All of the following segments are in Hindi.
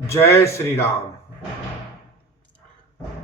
जय श्री राम।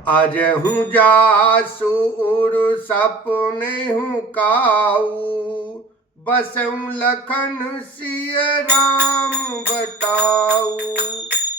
अजहू जासु उर सपने हूँ काऊ, बसऊँ लखन सिय राम बताऊ।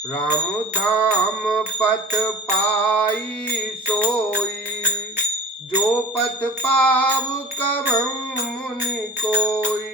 राम धाम पथ पाई सोई, जो पथ पाव कबहु मुनि कोई।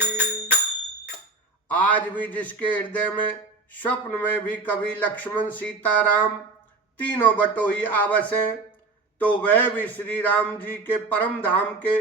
आज भी जिसके हृदय में स्वप्न में भी कभी लक्ष्मण सीता राम तीनों बटोही आवस है, तो वह भी श्री राम जी के परम धाम के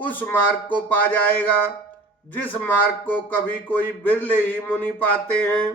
उस मार्ग को पा जाएगा जिस मार्ग को कभी कोई बिरले ही मुनि पाते हैं।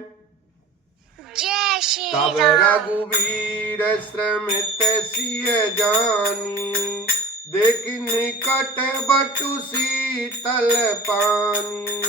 जय श्री तब राम। रघुवीर श्रमित सिय जानी, देखि निकट बटु शीतल पानी।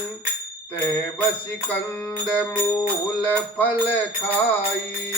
ते बसी कंद मूल फल खाई,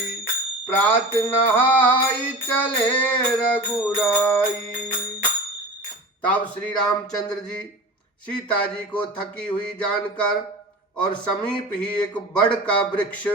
प्रात नहाई चले रघुराई। तब श्री रामचंद्र जी सीता जी को थकी हुई जानकर और समीप ही एक बड़ का वृक्ष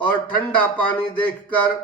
और ठंडा पानी देखकर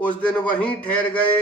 उस दिन वहीं ठहर गए।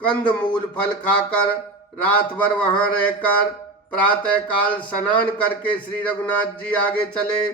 कंद मूल फल खाकर रात भर वहां रहकर प्रातः काल स्नान करके श्री रघुनाथ जी आगे चले।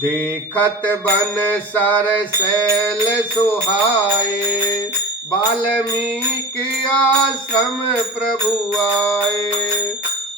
देखत बन सर शैल सुहाए, वाल्मीकि आश्रम प्रभु आए।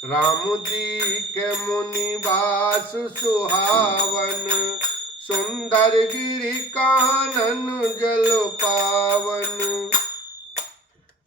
राम जी के मुनि वास सुहावन, सुंदर गिरि कानन जल पावन।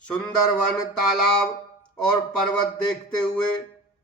सुंदर वन, तालाब और पर्वत देखते हुए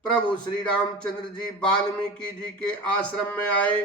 प्रभु श्री रामचंद्र जी वाल्मीकि जी के आश्रम में आए।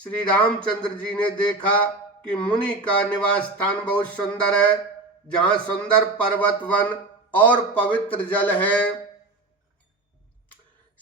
श्री रामचंद्र जी ने देखा कि मुनि का निवास स्थान बहुत सुंदर है, जहां सुंदर पर्वत वन और पवित्र जल है।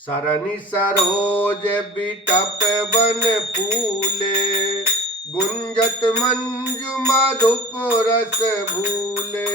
सरनि सरोज बिटप वन फूले, गुंजत मंजु मधुप रस भूले।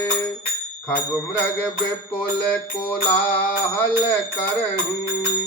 खग मृग विपुल कोलाहल करहीं,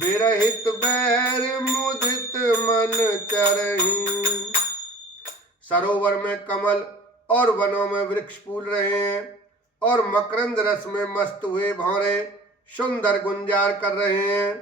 विरहित बैर मुदित मन चरहीं। सरोवर में कमल और वनों में वृक्ष फूल रहे हैं और मकरंद रस में मस्त हुए भौरे सुंदर गुंजार कर रहे हैं।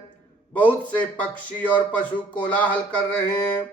बहुत से पक्षी और पशु कोलाहल कर रहे हैं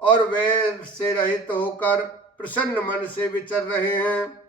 और वैर से रहित होकर प्रसन्न मन से विचर रहे हैं।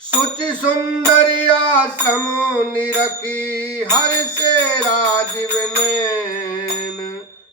सुचि सुंदरी आश्रम निरखी, हर से राजीव नैन।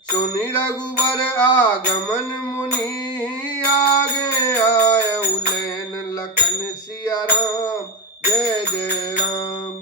सुनि रघुवर आगमन मुनि, आगे आए उलैन। लखन सिया राम जय जय राम।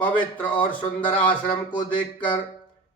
पवित्र और सुंदर आश्रम को देखकर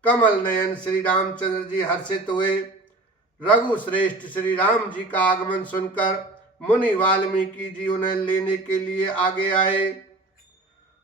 कमल नयन श्री रामचंद्र जी हर्षित हुए। रघु श्रेष्ठ श्री राम जी का आगमन सुनकर मुनि वाल्मीकि जी उन्हें लेने के लिए आगे आए।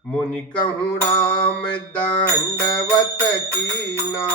मुनि कहूँ राम दंडवत कीना,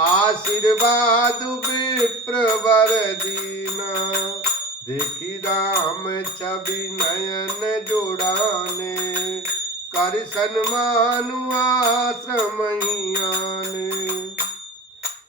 आशीर्वाद विप्रवर दीना। देखी राम छवि नयन जोड़ाने, कर सन्मानु आश्रम आने।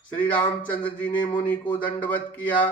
श्री रामचंद्र जी ने मुनि को दंडवत किया।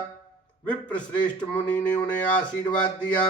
विप्र श्रेष्ठ मुनि ने उन्हें आशीर्वाद दिया।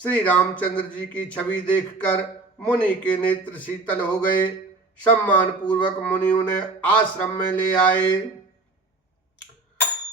श्री रामचंद्र जी की छवि देखकर मुनि के नेत्र शीतल हो गए। सम्मान पूर्वक मुनि उन्हें आश्रम में ले आए।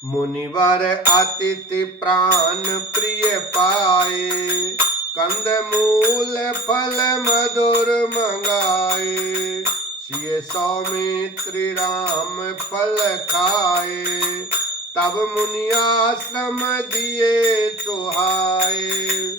मुनिवर अतिथि प्राण प्रिय पाए, कंद मूल फल मधुर मंगाए। सिय सौमित्र राम फल खाए, तब मुनि आश्रम दिए सोहाए।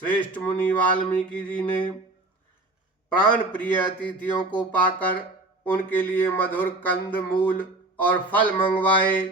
श्रेष्ठ मुनि वाल्मीकि जी ने प्राण प्रिय अतिथियों को पाकर उनके लिए मधुर कंद मूल और फल मंगवाए।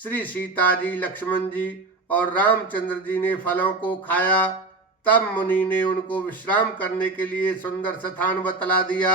श्री सीता जी, लक्ष्मण जी और रामचंद्र जी ने फलों को खाया। तब मुनि ने उनको विश्राम करने के लिए सुंदर स्थान बतला दिया।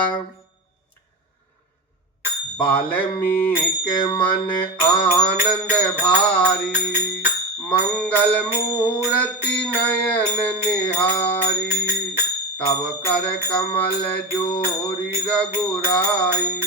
वाल्मीकि मन आनंद भारी, मंगल मूर्ति नयन निहारी। तब कर कमल जोरी रघुराई,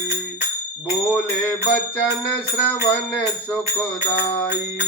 बचन श्रवण सुखदाई।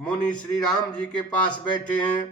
मुनि श्री राम जी के पास बैठे हैं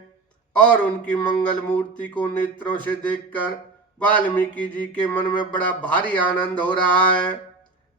और उनकी मंगल मूर्ति को नेत्रों से देखकर वाल्मीकि जी के मन में बड़ा भारी आनंद हो रहा है।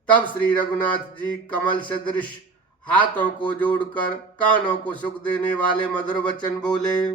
तब श्री रघुनाथ जी कमल सदृश हाथों को जोड़कर कानों को सुख देने वाले मधुर वचन बोले।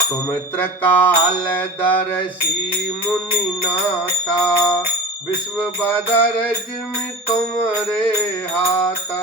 तुम त्रिकाल दर्शी मुनि नाथा, विश्व बदर जिमि तुमरे हाथा।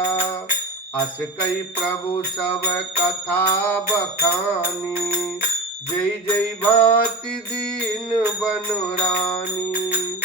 अस कई प्रभु सब कथा बखानी, जय जय भांति दीन बनरानी।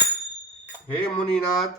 हे मुनिनाथ,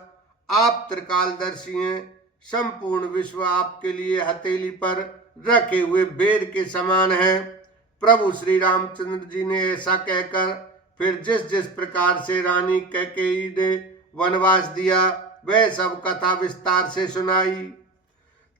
आप त्रिकालदर्शी हैं। संपूर्ण विश्व आपके लिए हथेली पर रखे हुए बेर के समान है। प्रभु श्री रामचंद्र जी ने ऐसा कहकर फिर जिस जिस प्रकार से रानी कैकेयी ने वनवास दिया वह सब कथा विस्तार से सुनाई।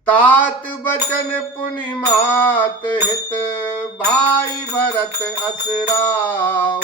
तात बचन पुनि मात हित, भाई भरत असराओ।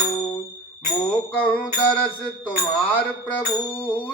मो कहूँ दरस तुम्हार प्रभु,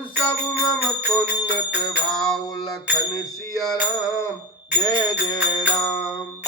सब मम पुण्य प्रभाव। लखन सिया राम जय जय राम।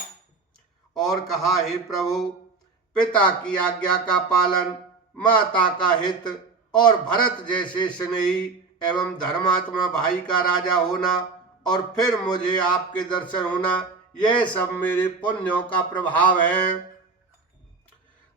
और कहा, हे प्रभु, पिता की आज्ञा का पालन, माता का हित और भरत जैसे स्नेही एवं धर्मात्मा भाई का राजा होना और फिर मुझे आपके दर्शन होना, यह सब मेरे पुण्यों का प्रभाव है।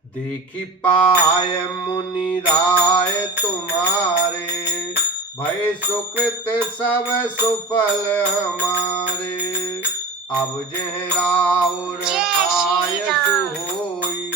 देखी पाय मुनि राय तुम्हारे, भय सुकृत सब सुफल हमारे। अब जह राउर आयस होई,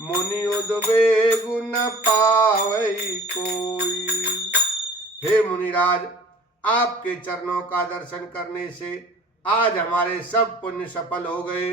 मुनि उद्वेग न पावई कोई। हे मुनिराज, आपके चरणों का दर्शन करने से आज हमारे सब पुण्य सफल हो गए।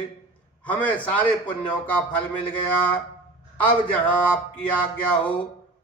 हमें सारे पुण्यों का फल मिल गया। अब जहाँ आपकी आज्ञा हो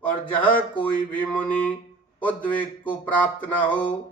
और जहाँ कोई भी मुनि उद्वेग को प्राप्त न हो।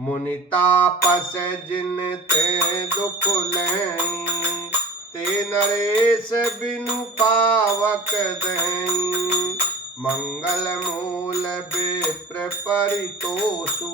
मुनि तापस जिन ते दुख लें, ते नरेश बिनु पावक दें। मंगल मूल विप्र परितोषु,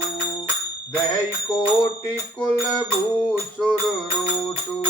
दही कोटि कुल भूसुर रोसु।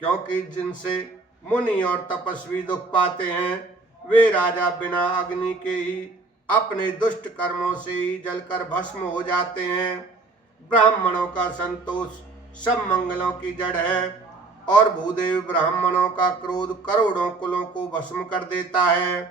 क्योंकि जिनसे मुनि और तपस्वी दुख पाते हैं वे राजा बिना अग्नि के ही अपने दुष्ट कर्मों से ही जलकर भस्म हो जाते हैं। ब्राह्मणों का संतोष सब मंगलों की जड़ है और भूदेव ब्राह्मणों का क्रोध करोड़ों कुलों को भस्म कर देता है।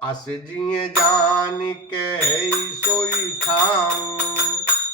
अस जिये जान के सोई ठाऊं,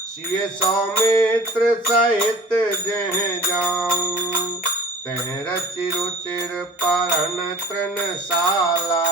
सिए सौमित्र सहित जह जाऊं। तह रचि रुचिर परन तृणशाला,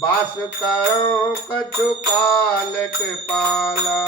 बास करो कछु काल कृपाला।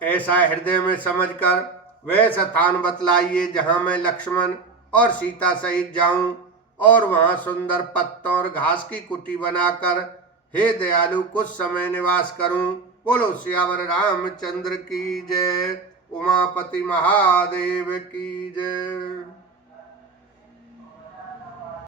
ऐसा हृदय में समझकर वह स्थान बतलाइए जहाँ मैं लक्ष्मण और सीता सहित जाऊं और वहाँ सुंदर पत्तों और घास की कुटी बनाकर हे दयालु कुछ समय निवास करूं। बोलो सियावर रामचंद्र की जय। उमापति महादेव की जय।